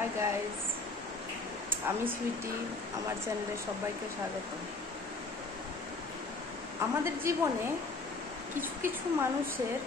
Hi guys, আমি সুইটি। আমার চ্যানেলে সবাইকে স্বাগত। আমাদের জীবনে কিছু কিছু মানুষের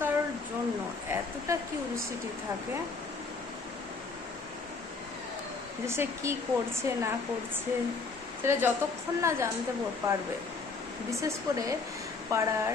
কারোর জন্য এতটা কিউরিসিটি থাকে যে সে কী করছে না করছে সেটা যতক্ষণ না জানতে পারবে, বিশেষ করে পাড়ার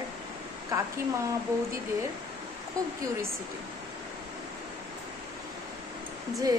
কাকিমা বৌদিদের খুব কিউরিসিটি যে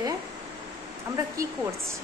আমরা কি করছি।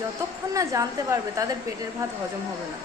যতক্ষণ না জানতে পারবে তাদের পেটের ভাত হজম হবে না।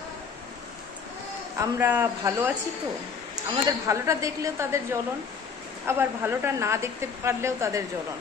আমরা ভালো আছি তো, আমাদের ভালোটা দেখলেও তাদের জ্বলন, আবার ভালোটা না দেখতে পারলেও তাদের জ্বলন।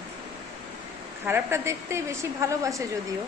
খারাপটা দেখতেই বেশি ভালোবাসে, যদিও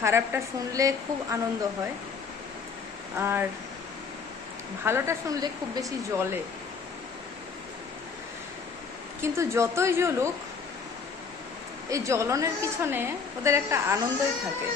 খারাপটা শুনলে খুব আনন্দ হয়, আর ভালোটা শুনলে খুব বেশি জ্বলে। কিন্তু যতই জ্বলুক, এই জ্বলনের পিছনে ওদের একটা আনন্দই থাকে।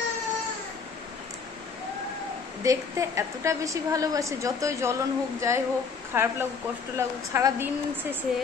দেখতে এতটা বেশি ভালোবাসে, যতই জ্বলন হোক, যাই হোক, খারাপ লাগুক, কষ্ট লাগুক, সারাদিন শেষে,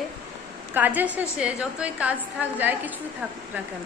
কাজের শেষে যতই কাজ থাক, যাই কিছু থাকুক না কেন,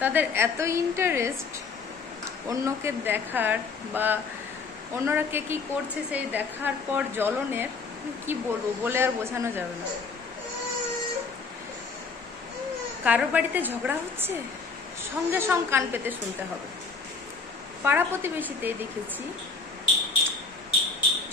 তাদের এতই ইন্টারেস্ট অন্যকে দেখার বা অন্যরা কে কী করছে সেই দেখার পর জ্বলনের, কি বলবো, বলে আর বোঝানো যাবে না। কারোর বাড়িতে ঝগড়া হচ্ছে, সঙ্গে সঙ্গে কান পেতে শুনতে হবে। পাড়া প্রতিবেশীতেই দেখেছি,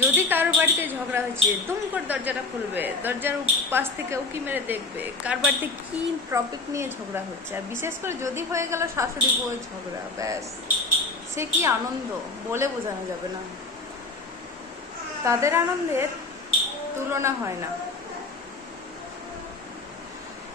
যদি কারোর বাড়িতে ঝগড়া হয়েছে, দুম করে দরজাটা খুলবে, দরজার পাশ থেকে উকি মেরে দেখবে কার বাড়িতে কি টপিক নিয়ে ঝগড়া হচ্ছে। আর বিশেষ করে যদি হয়ে গেল শাশুড়ি বউয়ের ঝগড়া, ব্যাস সে কি আনন্দ বলে বোঝানো যাবে না। তাদের আনন্দের তুলনা হয় না।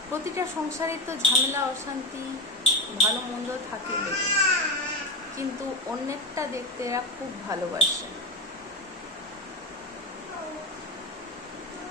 প্রতিটা সংসারে তো ঝামেলা, অশান্তি, ভালো মন্দ থাকে, কিন্তু অন্যেরটা দেখতে এরা খুব ভালোবাসে।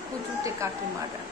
কুচুটে কাকিমারা,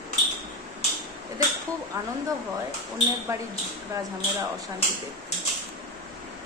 এদের খুব আনন্দ হয় অন্যের বাড়ির ঝগড়া, ঝামেলা, অশান্তি দেখতে।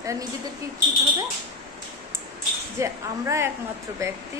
এরা নিজেদেরকে কি ভাবে যে আমরা একমাত্র ব্যক্তি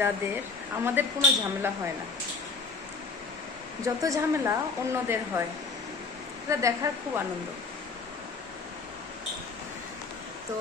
যাদের আমাদের কোনো ঝামেলা হয় না, যত ঝামেলা অন্যদের হয়। এটা দেখার খুব আনন্দ। তো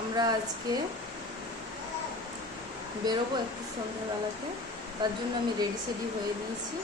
আমরা আজকে বেরোবো একটু সন্ধ্যাবেলাতে, তার জন্য আমি রেডি হয়ে নিয়েছি।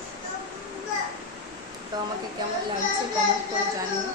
তো আমাকে কেমন লাগছে কমেন্ট করে জানিও।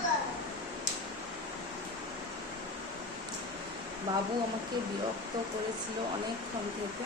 বাবু আমাকে বিরক্ত করেছিল অনেকক্ষণ থেকে,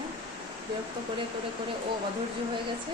বিরক্ত করে করে করে ও অধৈর্য হয়ে গেছে,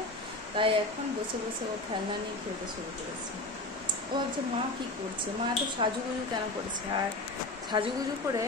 তাই এখন বসে বসে ও খেলনা নিয়ে খেলতে শুরু করেছে। ও ভাবছে মা কি করছে, মা এত সাজুগুজু কেন করেছে, আর সাজুগুজু করে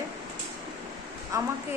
আমাকে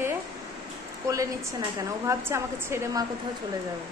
কোলে নিচ্ছে না কেন। ও ভাবছে আমাকে ছেড়ে মা কোথাও চলে যাবে।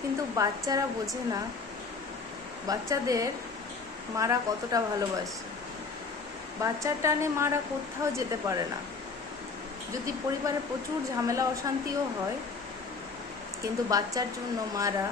কিন্তু বাচ্চারা বোঝে না বাচ্চাদের মারা কতটা ভালোবাসে। বাচ্চার টানে মারা কোথাও যেতে পারে না। যদি পরিবারে প্রচুর ঝামেলা অশান্তিও হয়, কিন্তু বাচ্চার জন্য মারা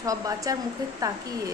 সব বাচ্চার মুখে তাকিয়ে,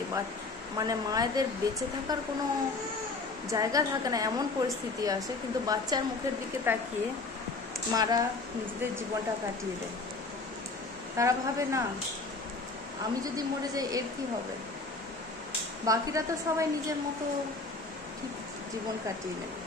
মানে মায়েদের বেঁচে থাকার কোনো জায়গা থাকে না, এমন পরিস্থিতি আসে, কিন্তু বাচ্চার মুখের দিকে তাকিয়ে মারা নিজেদের জীবনটা কাটিয়ে দেয়। তারা ভাবে না, আমি যদি মরে যাই এর কি হবে, বাকিরা তো সবাই নিজের মতো ঠিক জীবন কাটিয়ে নেবে।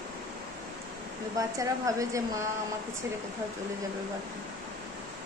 বাচ্চারা ভাবে যে মা আমাকে ছেড়ে কোথাও চলে যাবে। বাকি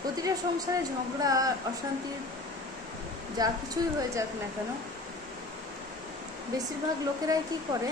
প্রতিটা সংসারে ঝগড়া, অশান্তির যা কিছুই হয়ে যাক না কেন, বেশিরভাগ লোকেরাই কি করে,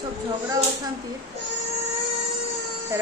সব ঝগড়া অশান্তির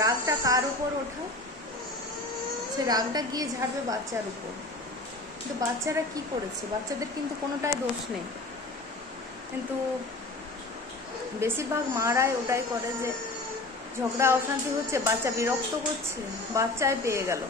রাগটা কার উপর ওঠায়, সে রাগটা গিয়ে ঝাড়বে বাচ্চার উপর। কিন্তু বাচ্চারা কি করেছে, বাচ্চাদের কিন্তু কোনোটাই দোষ নেই, কিন্তু বেশিরভাগ মারাই ওটাই করে যে ঝগড়া অশান্তি হচ্ছে, বাচ্চা বিরক্ত করছে, বাচ্চাই পেয়ে গেল।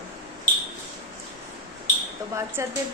তো বাচ্চাদের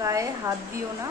গায়ে হাত দিও না,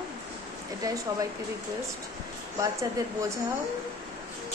এটাই সবাইকে রিকোয়েস্ট। বাচ্চাদের বোঝাও,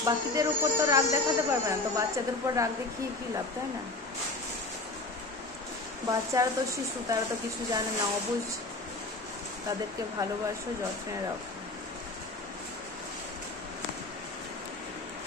বাকিদের উপর তো রাগ দেখাতে পারবে না, তো বাচ্চাদের উপর রাগ দেখিয়ে কি লাভ, তাই না? বাচ্চারা তো শিশু, তারা তো কিছু জানে না, অবুঝ। তাদেরকে ভালোবাসো, যত্নে রাখো।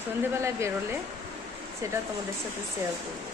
সন্ধেবেলায় বেরোলে সেটা তোমাদের সাথে শেয়ার করবো।